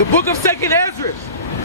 The book of 2nd Ezra,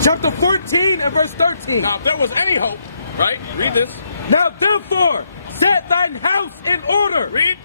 chapter 14 and verse 13. Now, if there was any hope, right? Read this. Now therefore, set thine house in order. Read.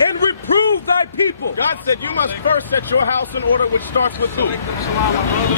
And reprove thy people. God said you must first set your house in order, which starts with who?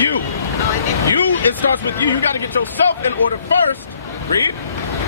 You. It starts with you. You got to get yourself in order first. Read.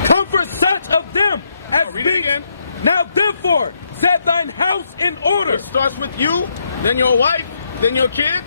Comfort such of them as read it again. Now therefore, set thine house in order. It starts with you, then your wife, then your kids.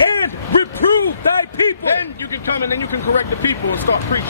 And reprove thy people. Then you can come and then you can correct the people and start preaching.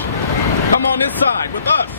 Come on this side with us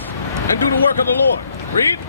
and do the work of the Lord. Read.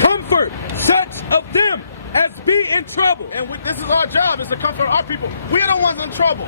Comfort such of them as be in trouble. And this is our job, is to comfort our people. We are the ones in trouble.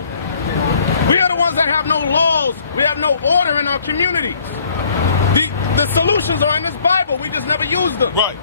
We are the ones that have no laws. We have no order in our community. The solutions are in this Bible. We just never use them. Right.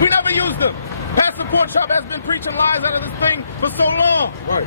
We never use them. Pastor Porkchop has been preaching lies out of this thing for so long. Right.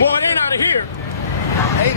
Boy, it ain't out of here. It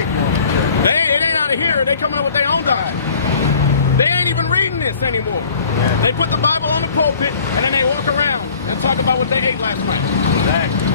ain't out of here. They coming up with their own doctrine. They ain't even reading this anymore. They put the Bible on the pulpit and then they walk around and talk about what they ate last night. Exactly.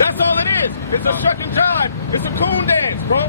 That's all it is. It's a shuck and jive. It's a coon dance, bro.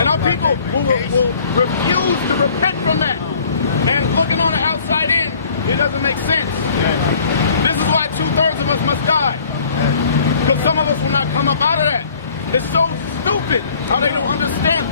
And our people will refuse to repent from that. And looking on the outside in, it doesn't make sense. This is why 2/3 of us must die. But some of us will not come up out of that. It's so stupid how they don't understand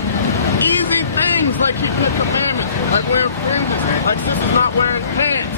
easy things like keeping the commandments, like wearing fringes, like sisters not wearing pants.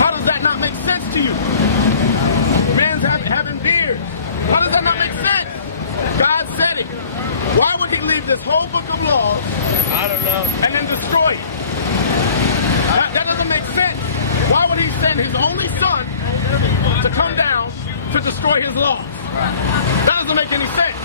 How does that not make sense to you? Man's having beards. How does that not make sense? God said it. Why would he leave this whole book of laws? I don't know. And then destroy it? That doesn't make sense. Why would he send his only son to come down to destroy his laws? That doesn't make any sense.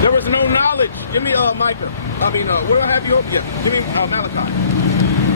There was no knowledge. Give me Micah. I mean, what do I have you up? Yeah. Give me Malachi.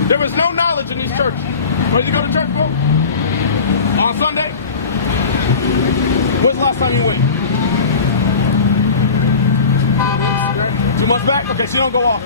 There was no knowledge in these churches. Where did you go to church for? On Sunday? When's the last time you went? 2 months back? Okay, she don't go off.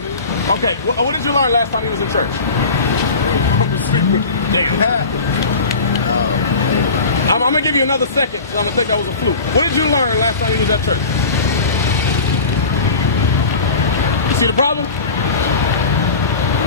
Okay, what did you learn last time you was in church? I'm going to give you another second, so I'm going to think that was a fluke. What did you learn last time you was at church? You see the problem?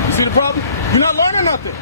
You see the problem? You're not learning nothing.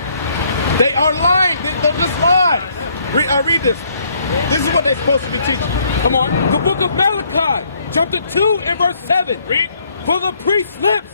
They are lying. They're just lies. Read this. This is what they're supposed to be teaching. Come on. The book of Malachi, chapter 2 and verse 7. Read. For the priest's lips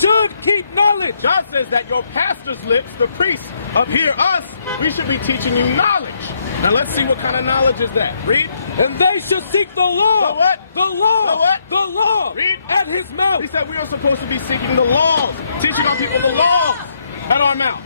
should keep knowledge. God says that your pastor's lips, the priests up here, us, we should be teaching you knowledge. Now let's see what kind of knowledge is that. Read. And they shall seek the law. The what? The law. The what? The law. Read. At his mouth. He said we are supposed to be seeking the laws, teaching our people the laws at our mouth.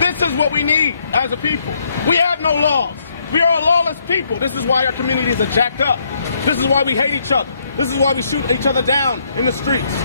This is what we need as a people. We have no laws. We are a lawless people. This is why our communities are jacked up. This is why we hate each other. This is why we shoot each other down in the streets.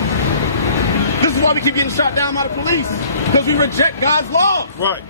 This is why we keep getting shot down by the police. Because we reject God's laws. Right.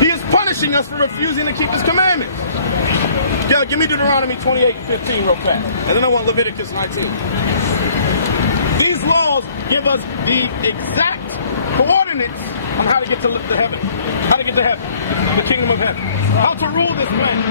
He is punishing us for refusing to keep his commandments. Yeah, give me Deuteronomy 28:15 real fast. And then I want Leviticus 19. These laws give us the exact coordinates on how to get to heaven. How to get to heaven. The kingdom of heaven. How to rule this land.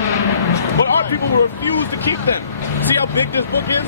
But our people will refuse to keep them. See how big this book is?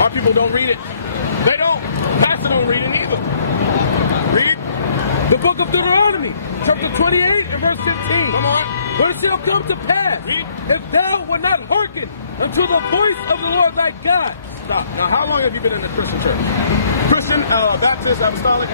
Our people don't read it. They don't. Pastor don't read it either. Read. The book of Deuteronomy, chapter 28 and verse 15. Come on. But it shall come to pass, Read. if thou wilt not hearken unto the voice of the Lord thy God. Stop. Now, how long have you been in the Christian church? Christian, Baptist, Apostolic?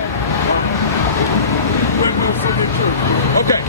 Okay.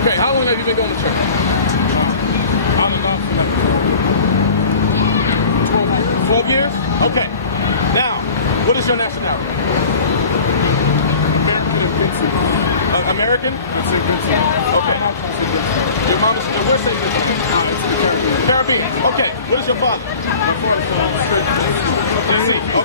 Okay, how long have you been going to church? 12 years? Okay. Now, what is your nationality? American? Okay. Your mom is Caribbean. Okay. What is your father?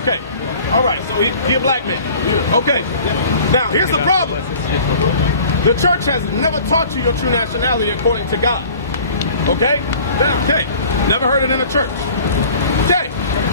Okay. All right. So he's a black man. Okay. Now, here's the problem. The church has never taught you your true nationality according to God. Okay? Okay. Never heard it in a church. Okay.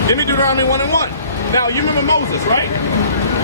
Give me Deuteronomy 1:1. Now, you remember Moses, right?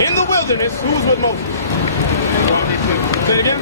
In the wilderness, who was with Moses? Say it again?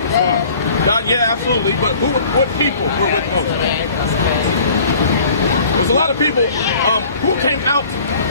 God, yeah, absolutely. But what people were with Moses? There's a lot of people who came out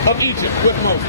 of Egypt with Moses.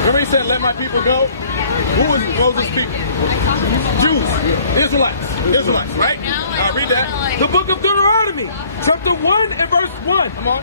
Remember he said, let my people go? Who was Moses' people? Jews, Israelites, right? Read that. The book of Deuteronomy, chapter 1 and verse 1. Come on.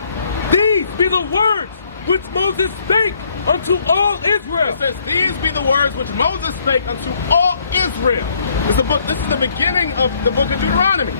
These be the words which Moses spake unto all Israel. It says, these be the words which Moses spake unto all Israel. This is the beginning of the book of Deuteronomy.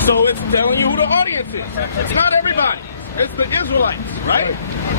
So it's telling you who the audience is. It's not everybody. It's the Israelites, right?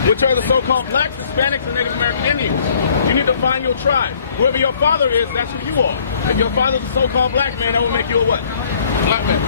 Which are the so-called blacks, Hispanics, and Native American Indians. You need to find your tribe. Whoever your father is, that's who you are. If your father's a so-called black man, that will make you a what? Black man,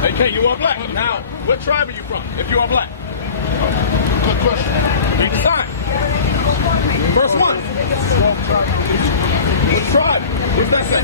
right? Okay, you are black. Now, what tribe are you from if you are black? Good question. Read the sign. Verse 1. What tribe? What's that say?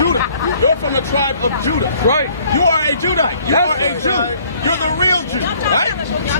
Judah. You're from the tribe of Judah. Right. You are a Judite. You are a Jew. You're the real Jew. Right?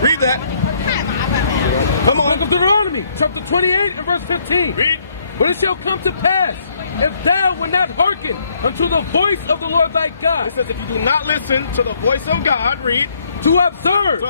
Read that. Come on. Book of Deuteronomy, chapter 28 and verse 15. Read. But it shall come to pass, if thou wilt not hearken unto the voice of the Lord thy God, It says if you do not listen to the voice of God, read. to observe,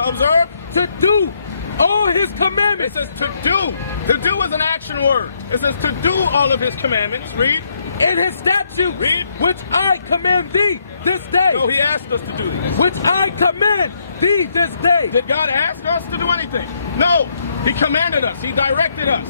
to do all his It commandments. says to do. To do is an action word. It says to do all of his commandments. Read. In his statutes, Read. which I command thee this day. No, he asked us to do this. Which I command thee this day. Did God ask us to do anything? No. He commanded us. He directed us.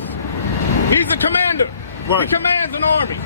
He's the commander. Right. He commands an army.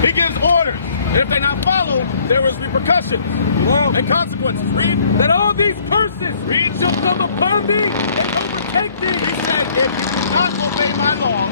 He gives orders. And if they not followed, there is repercussions and consequences. Read. That all these curses Read. shall come upon thee and overtake thee. He said, if you do not obey my law,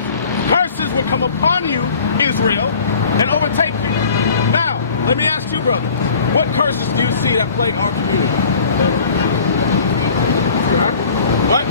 curses will come upon you, Israel, and overtake you. Now, let me ask you, brother, what curses do you see that plague our community? What?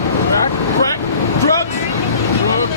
Crack. Drugs.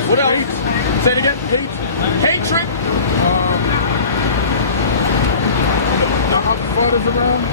What else? Say it again. Hatred.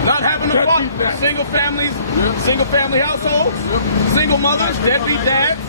Not having a fun. Single families, single family households, single mothers, deadbeat dads.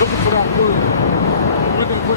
Looking for that word. Looking for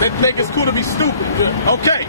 They think it's cool to be stupid. Okay.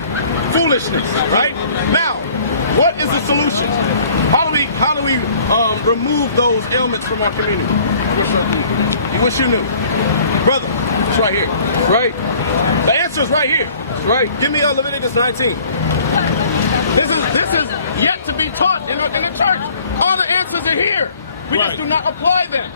Foolishness, right? Now, what is the solution? How do we remove those ailments from our community? You wish you knew. Brother, it's right here. Right. The answer is right here. Right. Give me Leviticus 19. This is yet to be taught in the church. All the answers are here. We just do not apply them.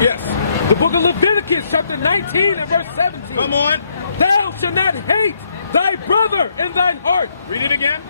Yes. The book of Leviticus, chapter 19 and verse 17. Come on. Thou shalt not hate thy brother in thine heart. Read it again.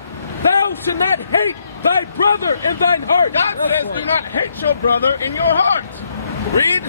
Thou shalt not hate thy brother in thine heart. God says do not hate your brother in your heart. Read.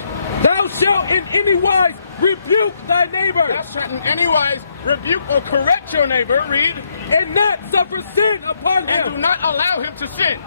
Thou shalt in any wise rebuke thy neighbor. Thou shalt in any wise rebuke or correct your neighbor. Read. And not suffer sin upon And do him. not allow him to sin.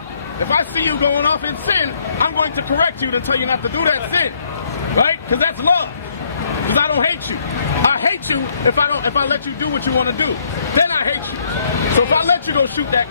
If I see you going off in sin, I'm going to correct you to tell you not to do that sin. Right? Because that's love. Because I don't hate you. I hate you if I let you do what you want to do. Then I hate you. So if I let you go shoot that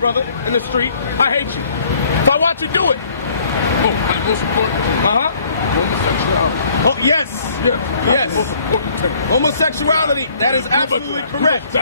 brother in the street, I hate you. If I watch you do it. Oh, yes. Yes. Homosexuality. That is absolutely correct.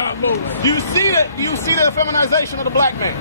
You see it. You see the effeminization of the black man.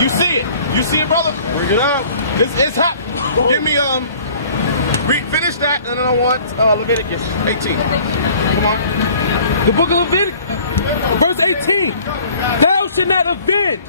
You see it. You see it, brother? Bring it out. It's happening. Give me finish that, and then I want Leviticus 18. Come on. The book of Leviticus, verse 18. Thou shalt not avenge,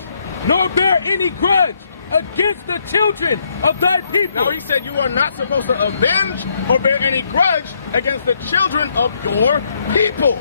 nor bear any grudge against the children of thy people. Now he said you are not supposed to avenge or bear any grudge against the children of your people.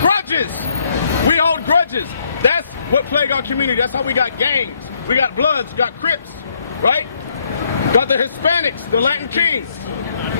Grudges. We hold grudges. That's what plague our community. That's how we got gangs. We got Bloods, we got Crips, right? Got the Hispanics, the Latin Kings,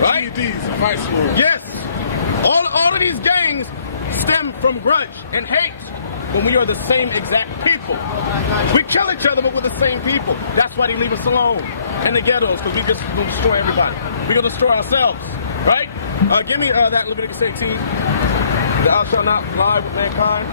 right? Yes. All of these gangs stem from grudge and hate when we are the same exact people. We kill each other, but we're the same people. That's why they leave us alone in the ghettos, because we'll destroy everybody. We're going to destroy ourselves, right? Give me that Leviticus 18. Thou shalt not lie with mankind.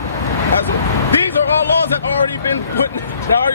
These are all laws that already been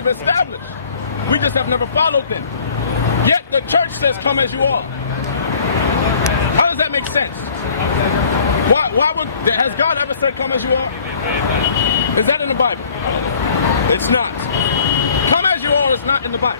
established. We just have never followed them. Yet the church says, come as you are. How does that make sense? Has God ever said, come as you are? Is that in the Bible? It's not. Come as you are is not in the Bible.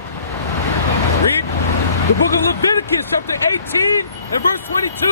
Read. The book of Leviticus, chapter 18 and verse 22.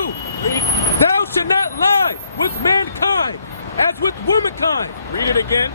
Read. Thou shalt not lie with mankind as with womankind. Read it again.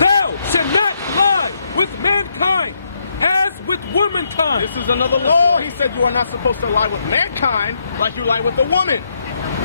Thou shalt not lie with mankind as with womankind. This is another law. He said you are not supposed to lie with mankind like you lie with a woman.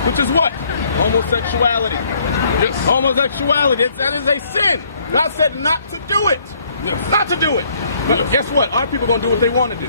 Which is what? Homosexuality. Yes. Homosexuality. That is a sin. God said not to do it. Yes. Not to do it. But guess what? Our people are going to do what they want to do.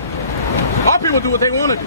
Our people do what they want to do.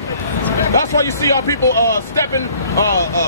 That's why you see our people stepping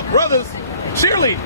brothers cheerleading.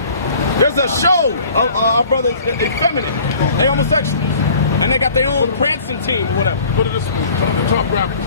There's a show of our brothers effeminate. They homosexuals. And they got their own prancing team or whatever. What are the top rappers?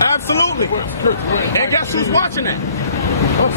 Absolutely. And guess who's watching that?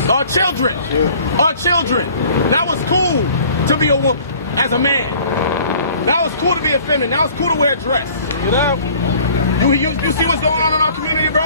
Our children. Our children. That was cool to be a woman as a man. That was cool to be effeminate. Now it's cool to wear a dress. Get out. You see what's going on in our community, bro?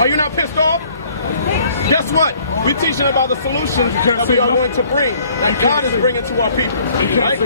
Are you not pissed off? Guess what? We're teaching about the solutions that we are going to bring, that God is bringing to our people. Right?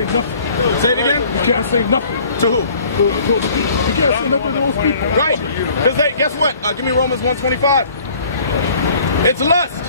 Say it again? You can't say nothing. To who? You can't say nothing to those people. Right. Because guess what? Give me Romans 1:25. It's lust.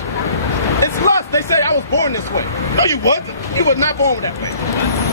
It's lust. They say, I was born this way. No, you wasn't. You was not born that way.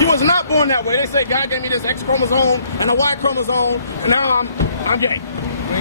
You was not born that way. They say God gave me this X chromosome and a Y chromosome, and now I'm gay.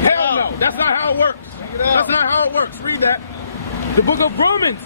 Hell no. That's not how it works. That's not how it works. Read that. The book of Romans,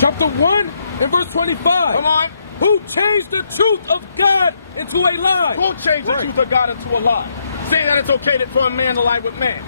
chapter 1 and verse 25. Come on. Who changed the truth of God into a lie? Who changed the truth of God into a lie? Saying that it's okay for a man to lie with man.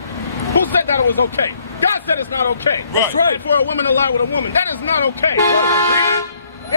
Who said that it was okay? God said it's not okay. Right. And for a woman to lie with a woman, that is not okay.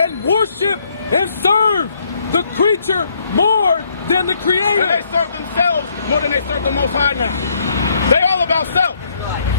And worship and serve the creature more than the creator. And they serve themselves more than they serve the Most High now. They all about self.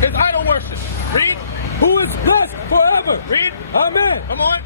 It's idol worship. Read. Who is blessed forever. Read. Amen. Come on.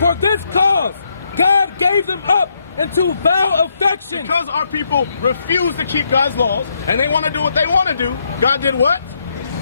For this cause, God gave them up into vile affection. Because our people refuse to keep God's laws and they want to do what they want to do, God did what?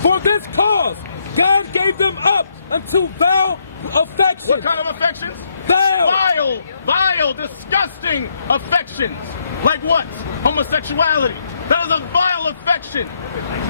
For this cause, God gave them up unto vile affection. What kind of affections? Vile, disgusting affections. Like what? Homosexuality. That is a vile affection.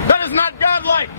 That is not godlike.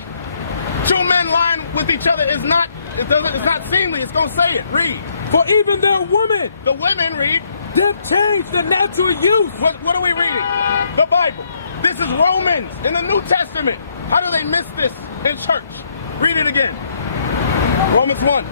Two men lying with each other is not, it's not seemly. It's going to say it. Read. For even their women, the women, read, did change the natural use. What are we reading? The Bible. This is Romans in the New Testament. How do they miss this in church? Read it again. Romans 1.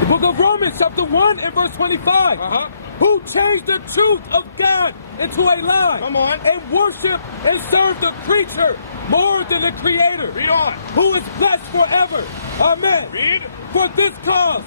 The book of Romans, chapter 1 and verse 25. Who changed the truth of God into a lie. Come on. And worship and serve the creature more than the creator. Read on. Who is blessed forever. Amen. Read. For this cause,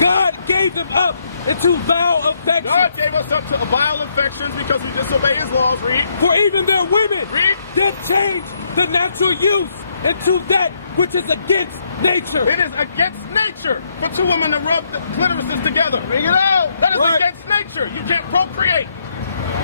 God gave them up into vile affections. God gave us up to vile affections because we disobey his laws. Read. For even their women Read. did change the natural use into that which is against nature. It is against nature for two women to rub the clitorises together. Bring it out. That is against nature. You can't procreate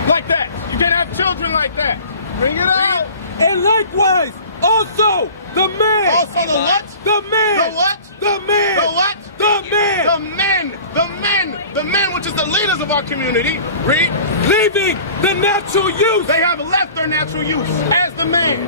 like that. You can't have children like that. Bring it out. And likewise, also the man. Also the what? The man. The what? The man. The what? The man. The men. The men. The men, which is the leaders of our community. Read. Leaving the natural use. They have left their natural use as the man.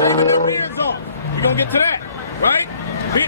Shaving their beards off. You're going to get to that, right?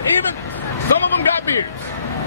Even some of them got beards.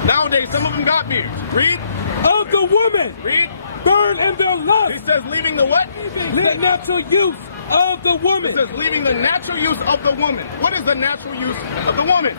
Nowadays, some of them got beards. Read. Of the woman. Read. Burn in their lust. He says leaving the what? The natural use of the woman. It says leaving the natural use of the woman. What is the natural use of the woman?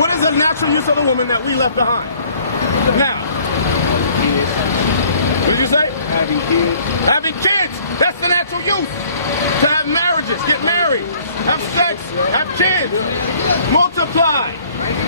What is the natural use of the woman that we left behind? Now, what did you say? Having kids. Having kids. That's the natural use. To have marriages, get married, have sex, have kids, multiply,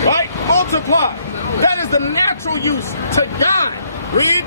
right? Multiply. That is the natural use to God. Read.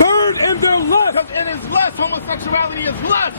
Burn in their lust. Because it is lust. Homosexuality is lust.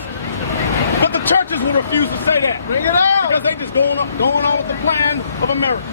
But the churches will refuse to say that. Bring it out. Because they just going on with the plan of America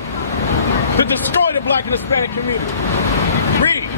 to destroy the black and Hispanic community. Read.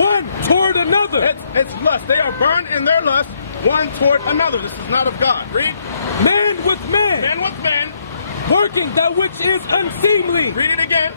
One toward another. It's lust. They are burned in their lust, one toward another. This is not of God. Read. Man with man. Man with man. Working that which is unseemly. Read it again.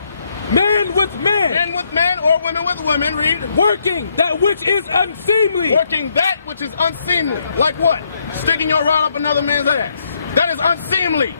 Man with man. Man with man or women with women, read. Working that which is unseemly. Working that which is unseemly. Like what? Sticking your rod up another man's ass. That is unseemly.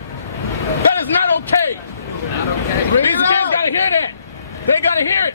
That is not okay. Not okay. These kids gotta hear that. They gotta hear it.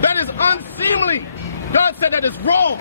That is unseemly. God said that is wrong.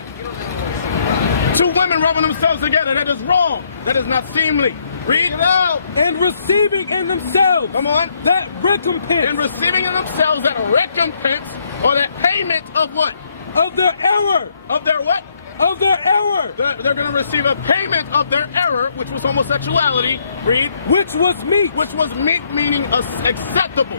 Two women rubbing themselves together, that is wrong. That is not seemly. Read it out. And receiving in themselves. Come on. That recompense. And receiving in themselves that recompense or that payment of what? Of their error. Of their what? Of their error. They're going to receive a payment of their error, which was homosexuality. Read. Which was meat. Which was meat, meaning acceptable.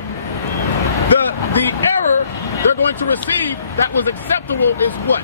The error they're going to receive that was acceptable is what?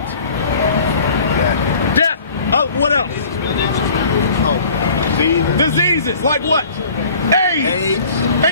Death. What else? Diseases. Like what? AIDS.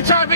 HIV.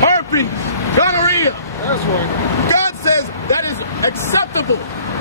Herpes. Gonorrhea. That's right. God says that is acceptable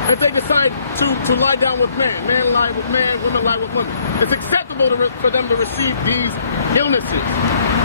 if they decide to lie down with man. Man lie with man, women lie with women. It's acceptable for them to receive these illnesses,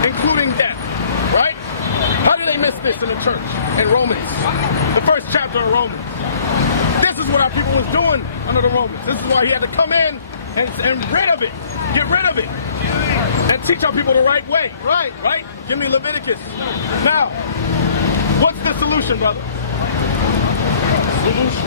including death. Right? How do they miss this in the church? In Romans. The first chapter of Romans. This is what our people was doing under the Romans. This is why he had to come in and rid of it. Get rid of it. And teach our people the right way. Right. Right? Give me Leviticus. Now, what's the solution, brother? Solution.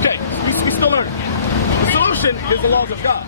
Okay, we still learning. The solution is the laws of God.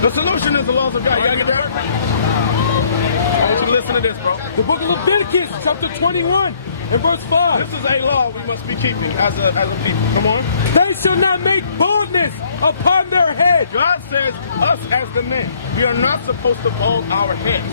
The solution is the laws of God. You gotta get that? I want you to listen to this, bro. The book of Leviticus, chapter 21, and verse 5. This is a law we must be keeping as a people. Come on. They shall not make baldness upon their head. God says, us as the men, we are not supposed to bald our heads.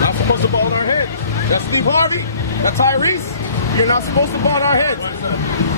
Not supposed to bald our heads. That's Steve Harvey. That's Tyrese. You're not supposed to bald our heads.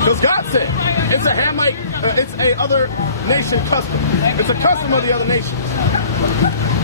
Because God said, it's a Hamite, it's a other nation custom. It's a custom of the other nations.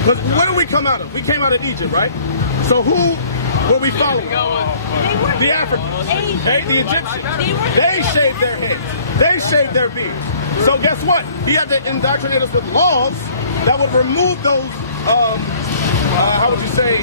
Because where did we come out of? We came out of Egypt, right? So who were we following? The Africans. Hey, the Egyptians. They shaved their heads. They shaved their beards. So guess what? He had to indoctrinate us with laws that would remove those, how would you say,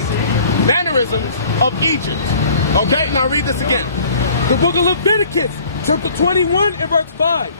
mannerisms of Egypt. Okay, now read this again. The book of Leviticus, chapter 21, and verse 5.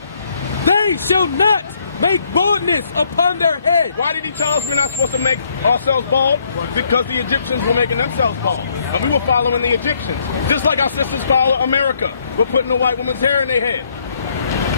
They shall not make baldness upon their head. Why did he tell us we're not supposed to make ourselves bald? Because the Egyptians were making themselves bald. And we were following the Egyptians. Just like our sisters follow America. We're putting a white woman's hair in their head.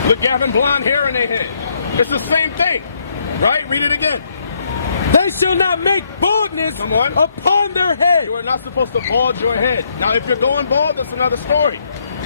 Look, having blonde hair in their head. It's the same thing. Right? Read it again. They shall not make baldness upon their head. You are not supposed to bald your head. Now, if you're going bald, that's another story.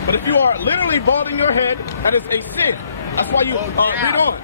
But if you are literally balding your head, that is a sin. That's why you read on.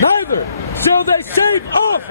Neither shall they shave off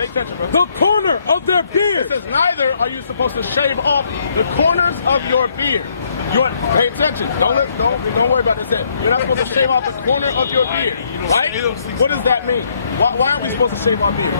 the corner of their beard. It says, neither are you supposed to shave off the corners of your beard. Pay attention. Don't worry about this. You're not supposed to shave off the corner of your beard. Right? What does that mean? Why aren't we supposed to shave our beard?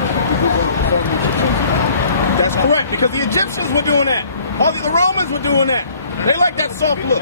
That's correct, because the Egyptians were doing that. All the Romans were doing that. They like that soft look.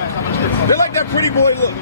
They like that pretty boy look.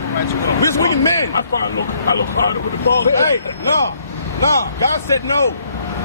We men. I look harder with the bald head. Hey, no. God said no.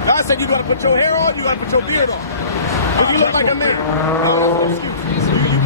God said you gotta put your hair on, you gotta put your beard on. Because you look like a man.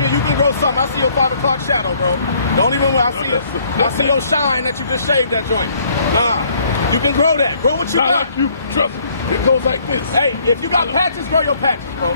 You can grow something. I see your 5 o'clock shadow, bro. The only one where I see your shine that you just shaved that joint. You can grow that. Grow what you got. Trust me. It goes like this. Hey, if you got patches, grow your patches, bro.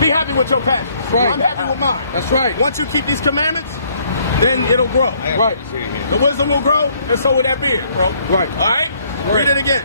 Be happy with your patches. That's right. I'm happy with mine. That's right. Once you keep these commandments, then it'll grow. Right. The wisdom will grow, and so will that beard, bro. Right. All right? Read it again.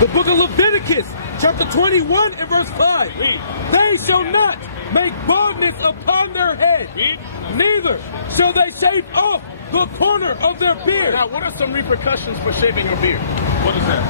The book of Leviticus, chapter 21, and verse 5. Read. They shall not make baldness upon their head. Read. Neither shall they shave off the corner of their beard. Now, what are some repercussions for shaving your beard? What is that?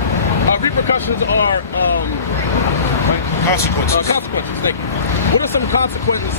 Repercussions are consequences. Consequences. Thank you. What are some consequences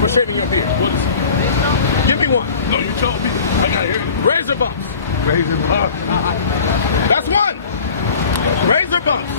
for shaving your beard? What is it? Give me one. No, you told me. I gotta hear you. Razor bumps. That's one. Razor bumps.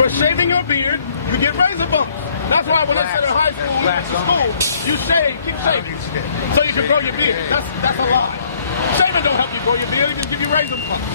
For shaving your beard, you get razor bumps. That's why when I said in high school, when you went to school, you keep shaving, so you can grow your beard. That's a lie. Shaving don't help you grow your beard, it just give you razor bumps.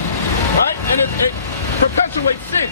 Right? And it perpetuates sin.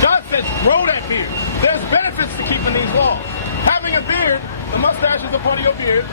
God says, grow that beard. There's benefits to keeping these laws. Having a beard, the mustache is a part of your beard.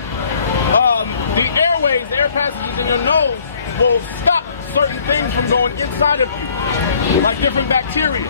your nose will stop certain things from going inside of you, like different bacteria.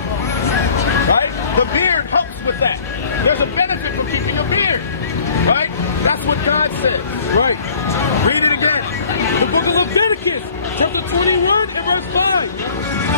Right? The beard helps with that. There's a benefit from keeping a beard. Right? That's what God says. Right. Read it again. The book of Leviticus, chapter 21 and verse 5.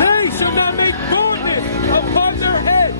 They shall not make baldness upon their head,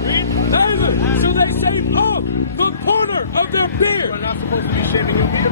neither shall they shave off the corner of their beard. You're not supposed to be shaving your beard,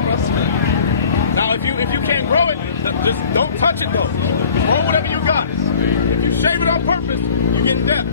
now, if you can't grow it, just don't touch it though. Grow whatever you got. If you shave it on purpose, you get death.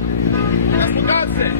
That's what God said.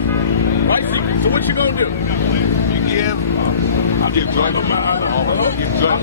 Right? So what you gonna do? You give. I'll give joy. I'll give joy.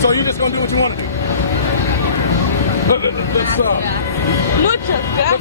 So you're just gonna do what you want to do. Let's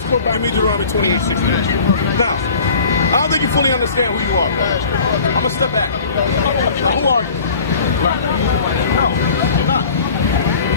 go back. Give me Deuteronomy 28:6. Now, I don't think you fully understand who you are. I'm gonna step back. Who are you?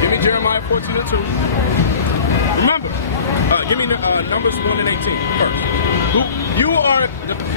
Give me Jeremiah 14:2. Remember, give me Numbers 1 and 18 first. You are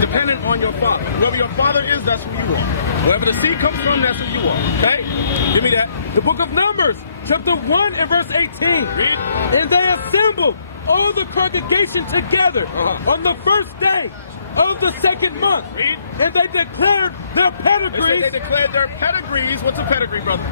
dependent on your father. Whoever your father is, that's who you are. Wherever the seed comes from, that's who you are. Okay? Give me that. The book of Numbers, chapter 1 and verse 18. Read. And they assembled all the congregation together on the first day of the second month. Read. And they declared their pedigrees. They declared their pedigrees. What's a pedigree, brother?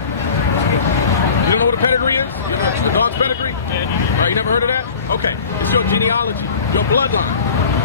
You don't know what a pedigree is? You know the dog's pedigree? You never heard of that? Okay. It's your genealogy, your bloodline.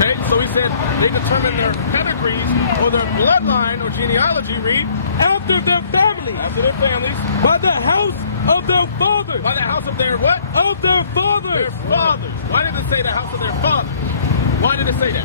Okay? So he said they determined their pedigrees or their bloodline or genealogy, read, After their families. after their families, By the house of their fathers. by the house of their what? Of their Their fathers. fathers. Why did it say the house of their fathers? Why did it say that?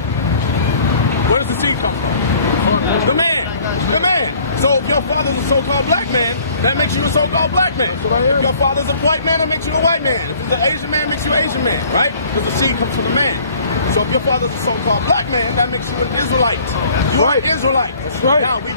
Where does the seed come from? The man. The man. So if your father's a so-called black man, that makes you a so-called black man. If your father's a white man, that makes you a white man. If he's an Asian man, makes you an Asian man, right? Because the seed comes from the man. So if your father's a so-called black man, that makes you an Israelite. You're an Israelite. That's right. Now we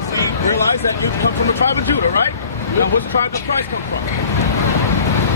realize that you come from the tribe of Judah, right? Now which tribe does Christ come from?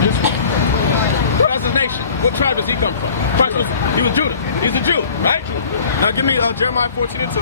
That's his nation. What tribe does he come from? He was Judah. He's a Jew, right? Now give me Jeremiah 14:2.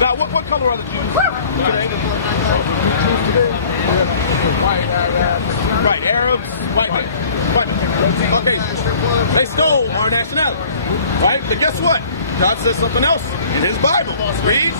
Now what color are the Jews? Right, Arabs, white men. Okay, they stole our nationality, right? But guess what? God says something else in his Bible. Read.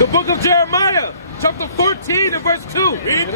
The book of Jeremiah, chapter 14 and verse 2. Read.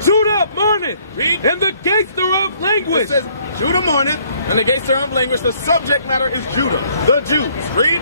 Judah mourneth, Read. and the gates thereof It languish. says Judah mourneth, and the gates thereof languish. The subject matter is Judah, the Jews. Read.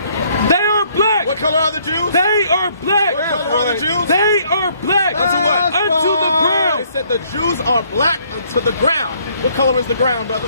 They are black. What color are the Jews? They are black. What color are the Jews? They are black. Unto what? Unto the ground. It said the Jews are black unto the ground. What color is the ground, brother?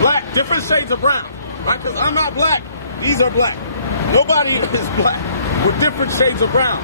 Black. Different shades of brown. Right? Because I'm not black. These are black. Nobody is black. With different shades of brown.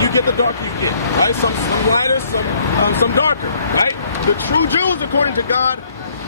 You get the darker you get. Right? Some lighter, some darker. Right? The true Jews, according to God,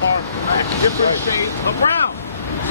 are black. Different shades of brown.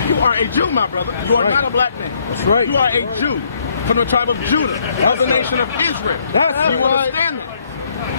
You are a Jew, my brother. You are not a black man. That's right. You are a Jew from the tribe of Judah, of the nation of Israel. That's You right. understand that?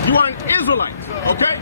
You are an Israelite, okay?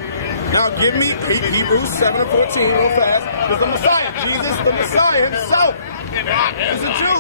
Now give me Hebrews 7 and 14 real fast. There's the Messiah. Jesus, the Messiah himself. He's a Jew.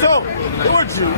So, you're a Jew.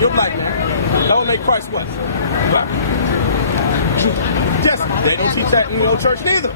You're a black man. That will make Christ what? Black. Jew. Yes, they don't teach that in church neither.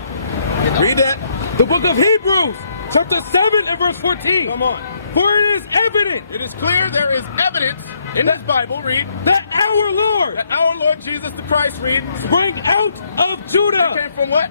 Read that. The book of Hebrews, chapter 7 and verse 14. Come on. For it is evident It is clear there is evidence in this Bible, read, that our Lord that our Lord Jesus the Christ, read, sprang out of he Judah. came from what?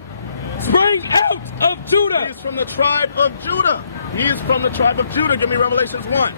Sprang out of He Judah. is from the tribe of Judah. He is from the tribe of Judah. Give me Revelations 1.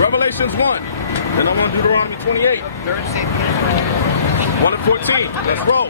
Revelations 1. And I'm on Deuteronomy 28. 1 and 14. Let's roll.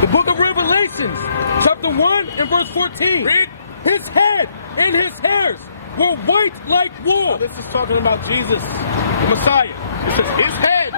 The book of Revelations, chapter 1 and verse 14. Read. His head and his hairs were white like wool. Now, this is talking about Jesus, the Messiah. It says his head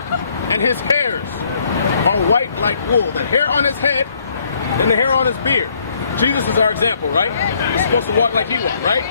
and his hairs are white like wool. The hair on his head and the hair on his beard. Jesus is our example, right? He's supposed to walk like he walked, right?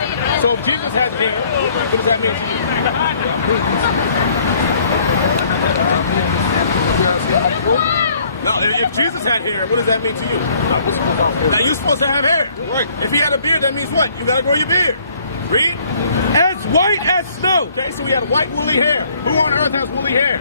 So if Jesus has hair, what does that mean to you? Now, if Jesus had hair, what does that mean to you? Now, you're supposed to have hair. Right. If he had a beard, that means what? You gotta grow your beard. Read. As white as snow. Okay, so we had white woolly hair. Who on earth has woolly hair?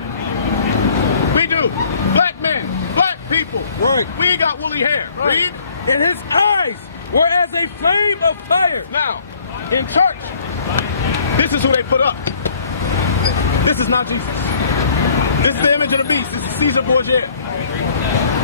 We do. Black men. Right. We ain't got woolly hair. Read. And his eyes were as a flame of fire. Now, in church, this is who they put up. This is not Jesus. This is the image of the beast. This is Caesar Borgia.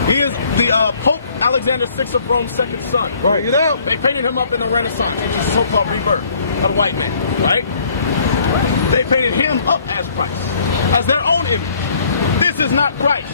He is the Pope Alexander VI of Rome's second son. Right. You know? They painted him up in the Renaissance, which is so-called rebirth of the white man, right? They painted him up as Christ, as their own image. This is not Christ.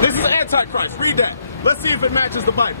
This is Antichrist. Read that. Let's see if it matches the Bible.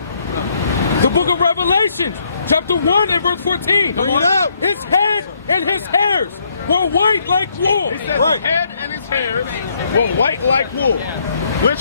The book of Revelation, chapter 1 and verse 14. Come on. His head and his hairs were white like wool. He says his head and his hairs were white like wool. Which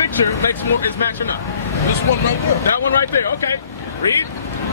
picture is matching up? This one right there. That one right there. Okay. Read.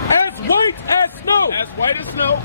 As white as snow. As white as snow.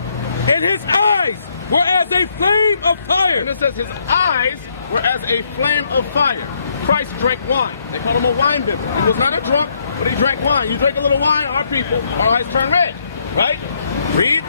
And his eyes were as a flame of fire. And it says his eyes were as a flame of fire. Christ drank wine. They called him a wine bibber. He was not a drunk, but he drank wine. You drink a little wine, our people, our eyes turn red. Right? Read.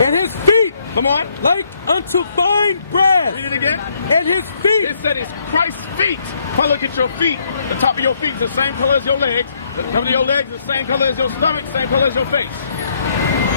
And his feet, Come on. like unto fine brass. Read it again. And his feet, It said it's Christ's feet. If I look at your feet, the top of your feet is the same color as your legs. The top of your legs is the same color as your stomach, same color as your face.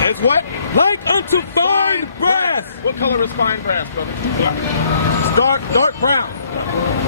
It's what? like unto fine brass. What color is fine brass, brother? It's dark brown.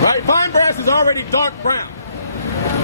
Right? Fine brass is already dark brown.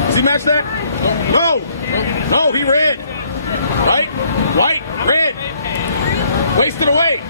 Does he match that? No, he red. Right? White, red. Wasted away.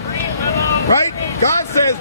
Right? God says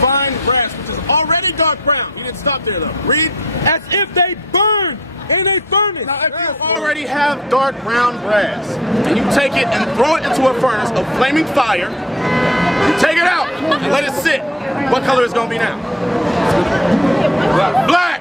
fine brass, which is already dark brown. He didn't stop there though. Read. As if they burned in a furnace. Now, if you already have dark brown brass, and you take it and throw it into a furnace of flaming fire, you take it out and let it sit, what color is it going to be now? Black!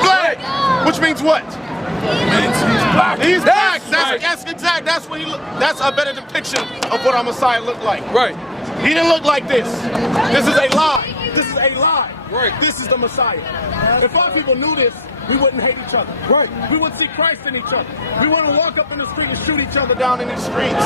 Black! Which means what? He's black. He's black! That's exact. That's a better depiction of what our Messiah looked like. Right. He didn't look like this. This is a lie. This is a lie. Right. This is the Messiah. If our people knew this, we wouldn't hate each other. Right. We would see Christ in each other. We wouldn't walk up in the street and shoot each other down in these streets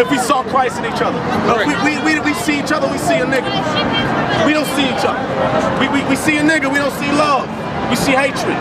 if we saw Christ in each other. Right. We see each other, we see a nigga. We don't see each other. We see a nigga, we don't see love. We see hatred.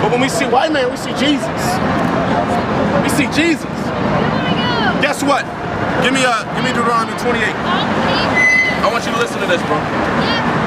But when we see white man, we see Jesus. We see Jesus. Guess what? Give me Deuteronomy 28. I want you to listen to this, bro.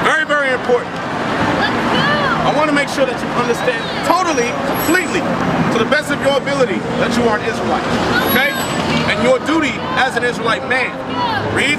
Very, very important. I want to make sure that you understand totally, completely, to the best of your ability, that you are an Israelite. Okay? And your duty as an Israelite man. Read.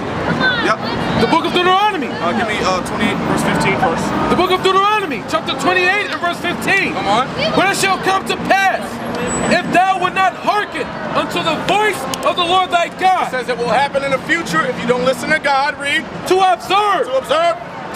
Yep. The book of Deuteronomy. Give me 28 verse 15 first. The book of Deuteronomy, chapter 28 and verse 15. Come on. When it shall come to pass, if thou would not hearken unto the voice of the Lord thy It God, says it will happen in the future if you don't listen to God. Read. to observe,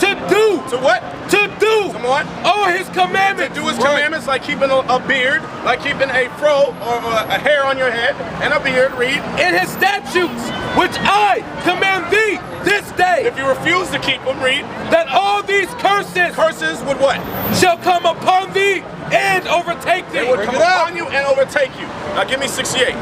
to do, To what? to do Come on. all his To commandments. do his commandments, like keeping a beard, like keeping a fro or a hair on your head and a beard. Read. In his statutes, which I command thee this day, If you refuse to keep them, read. that all these curses Curses would what? shall come upon thee and overtake thee. They would come upon you and overtake you. Now give me 68.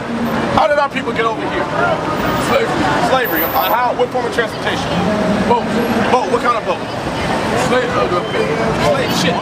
How did our people get over here? Slavery. How? What form of transportation? Boat. Boat. What kind of boat? Slave ship.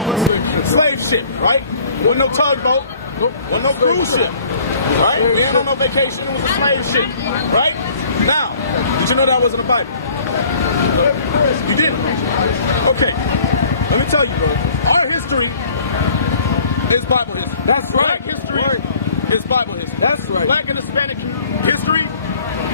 Slave ship, right? With no tugboat. With no cruise ship. Right? We ain't on no vacation. It was a slave ship. Right? Now, did you know that wasn't a Bible? You didn't? Okay. Let me tell you, bro. Our history is Bible history. That's right. Black history is Bible history. That's right. Black and Hispanic history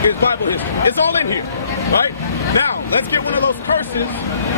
is Bible history. It's all in here, right? Now, let's get one of those curses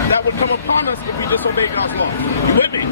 that would come upon us if we disobey God's law. You with me?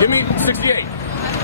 Give me 68.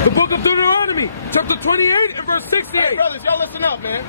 The book of Deuteronomy, chapter 28 and verse 68. Hey, brothers, y'all listen up, man.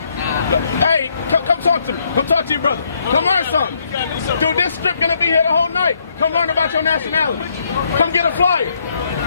Hey, come talk to me. Come talk to your brother. Come learn something. Dude, this strip gonna be here the whole night. Come learn about your nationality. Come get a flyer.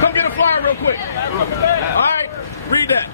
Come get a flyer real quick. All right, read that.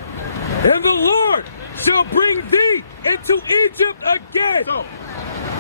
And the Lord shall bring thee into Egypt again. So,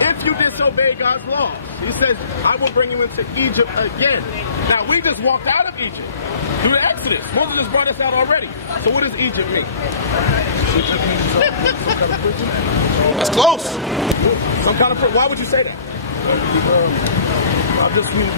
if you disobey God's law, he says, I will bring you into Egypt again. Now, we just walked out of Egypt through the Exodus. Moses just brought us out already. So what does Egypt mean? That's close. Some kind of, why would you say that? I just mean,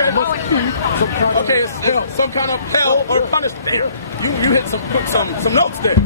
Okay. Okay, it's some kind of hell or punishment. Damn. You hit some notes there.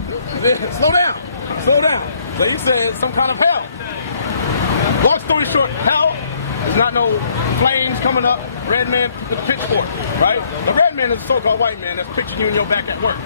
Yeah, slow down. Slow down. So you said some kind of hell. Long story short, hell is not no flames coming up, red man with a pitchfork, right? The red man is a so-called white man that's picturing you in your back at work,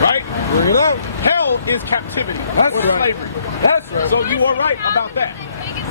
right? Bring it up. Hell is captivity. That's or right. slavery. That's right. So you are right about that.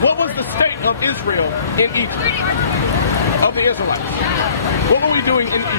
What was the state of Israel in Egypt? Of the Israelites? What were we doing in Egypt?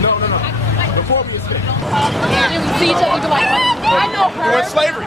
No. Before we escaped. I know We were in slavery.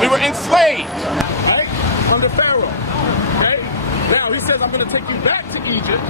We were enslaved. Right? Under Pharaoh. Okay? Now he says, I'm going to take you back to Egypt.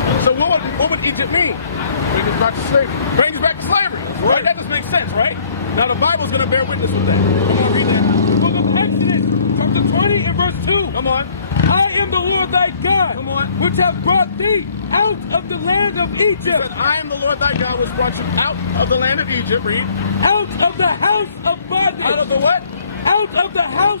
So what would Egypt mean? Bring us back to slavery. Bring us back to slavery. Right? That just makes sense, right? Now the Bible's going to bear witness with that. Come on, read that. The book of Exodus, chapter 20 and verse 2. Come on. I am the Lord thy God, Come on. which have brought thee out of the land of Egypt, But I am the Lord thy God, which brought you out of the land of Egypt. Read. out of the house of bondage. Out of the what? Out of the house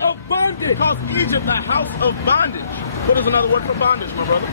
of bondage. Calls Egypt the house of bondage. What is another word for bondage, my brother?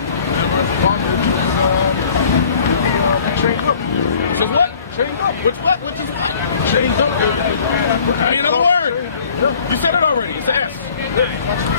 Chained up. Says what? Chained up. Which is what? Chained up. I mean, another word. You said it already. It's an S.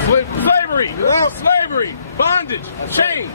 Slavery. Slavery. Bondage. Chains.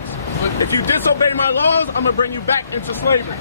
If you disobey my laws, I'm going to bring you back into slavery.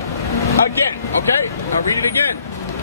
Again. Okay? Now read it again.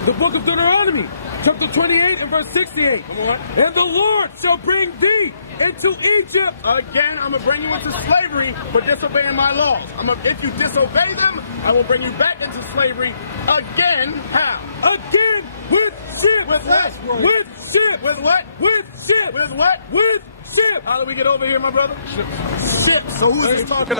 The book of Deuteronomy, chapter 28 and verse 68. Come on. And the Lord shall bring thee into Egypt. Again, I'm going to bring you into slavery for disobeying my laws. If you disobey them, I will bring you back into slavery again. How? Again with ships. With what? With ships. With what? With ships. With what? With ships. How do we get over here, my brother? Ships. So who's this talking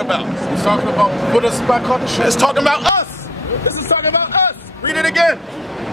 about? He's talking about put us back on the ship. It's talking about us. This is talking about us. Read it again.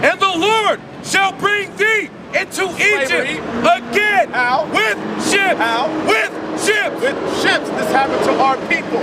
And the Lord shall bring thee into Egypt again. How? With ships. How? With ships. With ships. This happened to our people.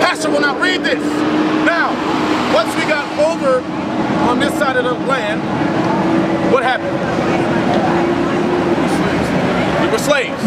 Pastor will not read this. Now, once we got over on this side of the land, what happened? We were slaves.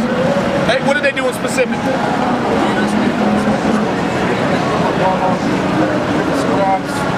Hey, what did they do in specific?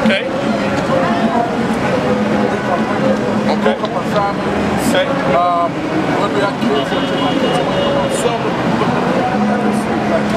Okay. Okay.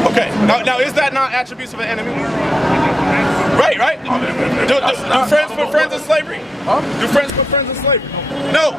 Okay. Now is that not attributes of an enemy? Right. Do friends put friends in slavery? Do friends put friends in slavery? No.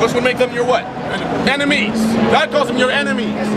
Which would make them your what? Enemies. God calls them your enemies.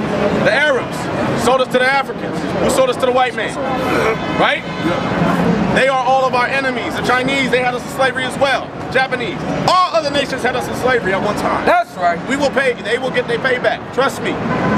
The Arabs sold us to the Africans, who sold us to the white man. Right? They are all of our enemies. The Chinese, they had us in slavery as well. Japanese. All other nations had us in slavery at one time. That's right. We will pay. They will get their payback. Trust me.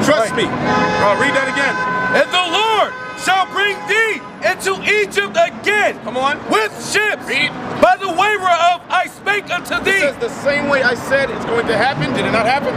Trust me. Read that again. And the Lord shall bring thee into Egypt again. Come on. With ships. Read. By the way whereof I spake unto It thee. says the same way I said it's going to happen. Did it not happen?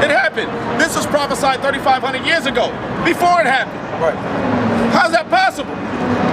It happened. This was prophesied 3,500 years ago. Before it happened. Right. How's that possible?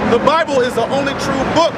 The Bible is the only true book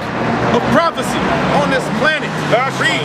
of prophecy on this planet. Read.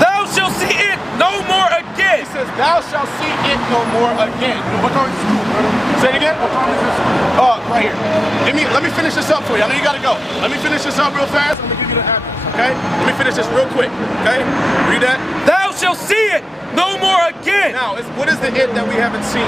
Thou shalt see it no more again. It says, thou shalt see it no more again. What time is school, brother? Say it again? What time is school? Right here. Let me finish this up for you. I know you gotta go. Let me finish this up real fast. Let me give you the address, okay? Let me finish this real quick, okay? Read that. Thou shalt see it no more again. Now, what is the it that we haven't seen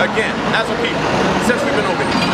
again as a people since we've been over here?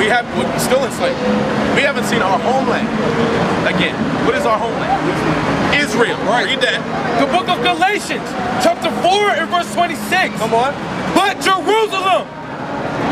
We're still enslaved. We haven't seen our homeland again. What is our homeland? Israel. Right. Read that. The book of Galatians, chapter 4 and verse 26. Come on. But Jerusalem,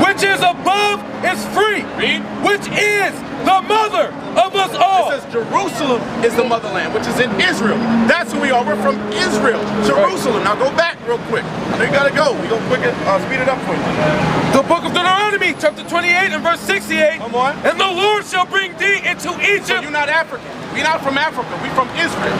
which is above, is free. Read. Which is the mother of us all. It says Jerusalem is the motherland, which is in Israel. That's who we are. We're from Israel. Jerusalem. Now go back real quick. I know you gotta go. We gonna speed it up for you. The book of Deuteronomy, chapter 28 and verse 68. Come on. And the Lord shall bring thee into Egypt. So you're not African. We're not from Africa. We're from Israel.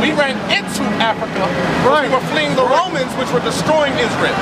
We ran into Africa. Right. We were fleeing the Romans, which were destroying Israel.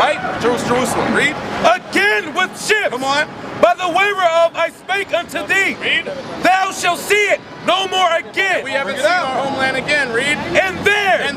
Right? Jerusalem. Read. Again with ships. Come on. By the way whereof I spake unto thee. Read. Thou shalt see it no more again. We haven't seen our homeland again. Read. And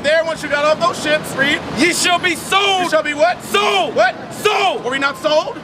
there, once you got off those ships, read. ye shall be sold. You shall be what? Sold. What? Sold. Were we not sold?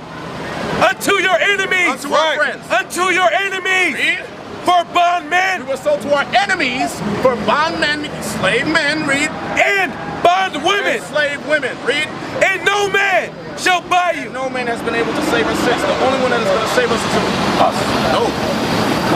unto your enemies. Unto our friends. Unto your enemies. Read. For bondmen. We were sold to our enemies for bondmen, slave men, read. And bondwomen. And slave women, read. And no man shall buy you. No man has been able to save us since. The only one that is going to save us is us. No.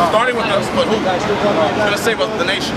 Starting with us, but who? He's going to save us, the nation.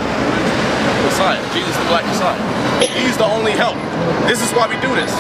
Messiah. Jesus the Black Messiah. He's the only help. This is why we do this.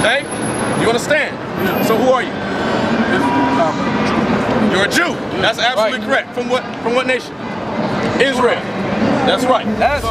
Okay? You understand? So who are you? You're a Jew. That's absolutely correct. From what nation? Israel. That's right. That's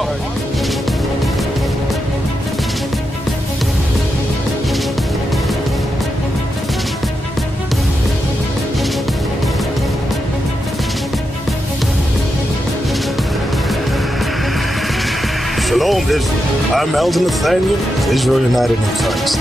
Shalom, Israel. I'm Elder Nathaniel, Israel United in Christ.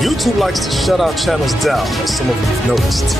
YouTube likes to shut our channels down, as some of you have noticed,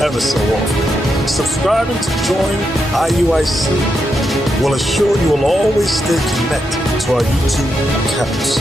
ever so often. Subscribing to join IUIC will assure you will always stay connected to our YouTube accounts.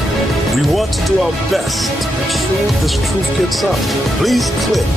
We want to do our best to make sure this truth gets out. Please click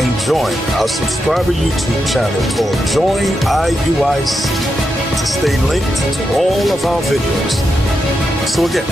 and join our subscriber YouTube channel called Join IUIC to stay linked to all of our videos. So again,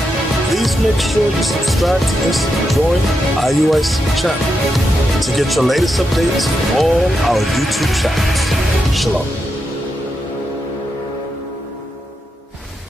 please make sure you subscribe to this Join IUIC channel to get your latest updates from all our YouTube channels. Shalom.